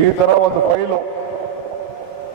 ಈ ತರ ಒಂದು ಫೈಲು,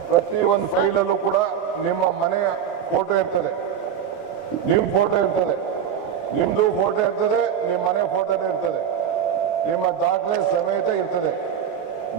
ಪ್ರತಿ ಒಂದು ಫೈಲಲ್ಲೂ ಕೂಡ ನಿಮ್ಮ ಮನೆಯ ಫೋಟೋ ಇರ್ತದೆ, ನಿಮ್ಮ ಫೋಟೋ ಇರ್ತದೆ, ನಿಮ್ದು ಫೋಟೋ ಇರ್ತದೆ, ನಿಮ್ಮ ಮನೆ ಫೋಟೋನೇ ಇರ್ತದೆ, ನಿಮ್ಮ ದಾಖಲೆ ಸಮೇತ ಇರ್ತದೆ.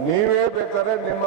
ನೀವೇ ಬೇಕಾದ್ರೆ ನಿಮ್ಮ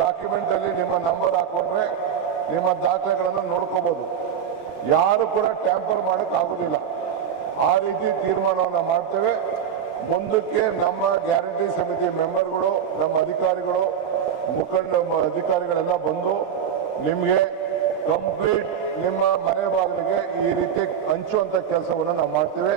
ಡಾಕ್ಯುಮೆಂಟ್ ಅಲ್ಲಿ ನಿಮ್ಮ ನಂಬರ್ ಹಾಕೊಂಡ್ರೆ ನಿಮ್ಮ ದಾಖಲೆಗಳನ್ನು ನೋಡ್ಕೋಬಹುದು. ಯಾರು ಕೂಡ ಟ್ಯಾಂಪರ್ ಮಾಡಕ್ ಆಗುದಿಲ್ಲ. ಆ ರೀತಿ ತೀರ್ಮಾನವನ್ನು ಮಾಡ್ತೇವೆ. ಮುಂದಕ್ಕೆ ನಮ್ಮ ಗ್ಯಾರಂಟಿ ಸಮಿತಿ ಮೆಂಬರ್ಗಳು, ನಮ್ಮ ಅಧಿಕಾರಿಗಳು, ಅಧಿಕಾರಿಗಳೆಲ್ಲ ಬಂದು ನಿಮಗೆ ಕಂಪ್ಲೀಟ್ ನಿಮ್ಮ ಮನೆ ಬಾಗಿಲಿಗೆ ಈ ರೀತಿ ಹಂಚುವಂತ ಕೆಲಸವನ್ನು ನಾವು ಮಾಡ್ತೇವೆ.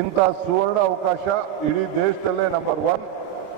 ಇಂಥ ಸುವರ್ಣ ಅವಕಾಶ ಇಡೀ ದೇಶದಲ್ಲೇ ನಂಬರ್ 1.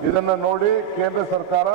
ಇದನ್ನ ನೋಡಿ ಕೇಂದ್ರ ಸರ್ಕಾರ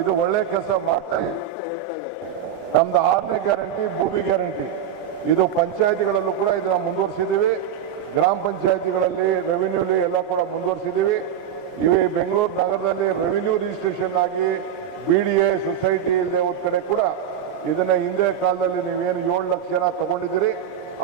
ಇದು ಒಳ್ಳೆ ಕೆಲಸ ಮಾಡ್ತಾ ಇದೆ. ನಮ್ದು 6ನೇ ಗ್ಯಾರಂಟಿ ಭೂಮಿ ಗ್ಯಾರಂಟಿ, ಇದು ಪಂಚಾಯತಿಗಳಲ್ಲೂ ಕೂಡ ಇದನ್ನ ಮುಂದುವರಿಸಿದ್ದೀವಿ. ಗ್ರಾಮ ಪಂಚಾಯತಿಗಳಲ್ಲಿ ರೆವಿನ್ಯೂಲಿ ಎಲ್ಲ ಕೂಡ ಮುಂದುವರಿಸಿದ್ದೀವಿ. ಇವೆ ಬೆಂಗಳೂರು ನಗರದಲ್ಲಿ ರೆವಿನ್ಯೂ ರಿಜಿಸ್ಟ್ರೇಷನ್ ಆಗಿ BDA ಸೊಸೈಟಿ ಇಲ್ಲದೆ ಒಂದು ಕಡೆ ಕೂಡ ಇದನ್ನ ಹಿಂದೆ ಕಾಲದಲ್ಲಿ ನೀವೇನು 7 ಲಕ್ಷ ಜನ ತಗೊಂಡಿದ್ದೀರಿ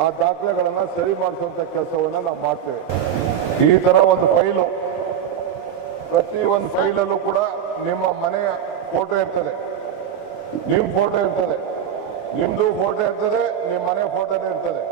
ಆ ದಾಖಲೆಗಳನ್ನ ಸರಿ ಮಾಡಿಸುವಂತ ಕೆಲಸವನ್ನ ನಾವು ಮಾಡ್ತೇವೆ. ಈ ತರ ಒಂದು ಫೈಲು, ಪ್ರತಿ ಒಂದು ಫೈಲಲ್ಲೂ ಕೂಡ ನಿಮ್ಮ ಮನೆಯ ಫೋಟೋ ಇರ್ತದೆ, ನಿಮ್ಮ ಫೋಟೋ ಇರ್ತದೆ, ನಿಮ್ದು ಫೋಟೋ ಇರ್ತದೆ, ನಿಮ್ಮ ಮನೆ ಫೋಟೋನೇ ಇರ್ತದೆ,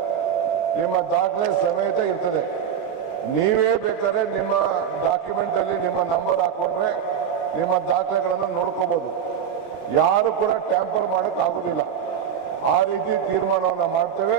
ನಿಮ್ಮ ದಾಖಲೆ ಸಮೇತ ಇರ್ತದೆ. ನೀವೇ ಬೇಕಾದ್ರೆ ನಿಮ್ಮ ಡಾಕ್ಯುಮೆಂಟ್ ಅಲ್ಲಿ ನಿಮ್ಮ ನಂಬರ್ ಹಾಕೊಂಡ್ರೆ ನಿಮ್ಮ ದಾಖಲೆಗಳನ್ನು ನೋಡ್ಕೋಬಹುದು. ಯಾರು ಕೂಡ ಟ್ಯಾಂಪರ್ ಮಾಡಕ್ ಆಗುದಿಲ್ಲ. ಆ ರೀತಿ ತೀರ್ಮಾನವನ್ನು ಮಾಡ್ತೇವೆ.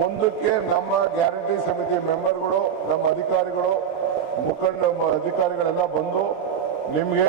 ಮುಂದಕ್ಕೆ ನಮ್ಮ ಗ್ಯಾರಂಟಿ ಸಮಿತಿ ಮೆಂಬರ್ಗಳು, ನಮ್ಮ ಅಧಿಕಾರಿಗಳು, ಅಧಿಕಾರಿಗಳೆಲ್ಲ ಬಂದು ನಿಮಗೆ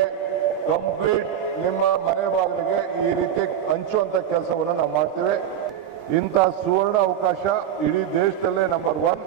ಕಂಪ್ಲೀಟ್ ನಿಮ್ಮ ಮನೆ ಬಾಗಿಲಿಗೆ ಈ ರೀತಿ ಹಂಚುವಂತ ಕೆಲಸವನ್ನು ನಾವು ಮಾಡ್ತೇವೆ. ಇಂಥ ಸುವರ್ಣ ಅವಕಾಶ ಇಡೀ ದೇಶದಲ್ಲೇ ನಂಬರ್ 1.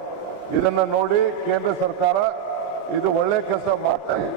ಇದನ್ನ ನೋಡಿ ಕೇಂದ್ರ ಸರ್ಕಾರ ಇದು ಒಳ್ಳೆ ಕೆಲಸ ಮಾಡ್ತಾ ಇದೆ.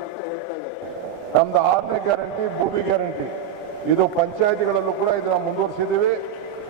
ನಮ್ದು 6ನೇ ಗ್ಯಾರಂಟಿ ಭೂಮಿ ಗ್ಯಾರಂಟಿ, ಇದು ಪಂಚಾಯತಿಗಳಲ್ಲೂ ಕೂಡ ಇದನ್ನ ಮುಂದುವರಿಸಿದ್ದೀವಿ.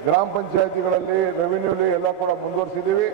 ಗ್ರಾಮ ಪಂಚಾಯತಿಗಳಲ್ಲಿ ರೆವಿನ್ಯೂಲಿ ಎಲ್ಲ ಕೂಡ ಮುಂದುವರಿಸಿದ್ದೀವಿ.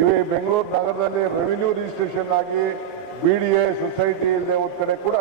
ಇವೆ ಬೆಂಗಳೂರು ನಗರದಲ್ಲಿ ರೆವಿನ್ಯೂ ರಿಜಿಸ್ಟ್ರೇಷನ್ ಆಗಿ BDA ಸೊಸೈಟಿ ಇಲ್ಲದೆ ಒಂದು ಕಡೆ ಕೂಡ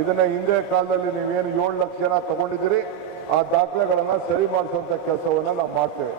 ಇದನ್ನ ಹಿಂದೆ ಕಾಲದಲ್ಲಿ ನೀವೇನು 7 ಲಕ್ಷ ಜನ ತಗೊಂಡಿದ್ದೀರಿ ಆ ದಾಖಲೆಗಳನ್ನ ಸರಿ ಮಾಡಿಸುವಂತ ಕೆಲಸವನ್ನ ನಾವು ಮಾಡ್ತೇವೆ.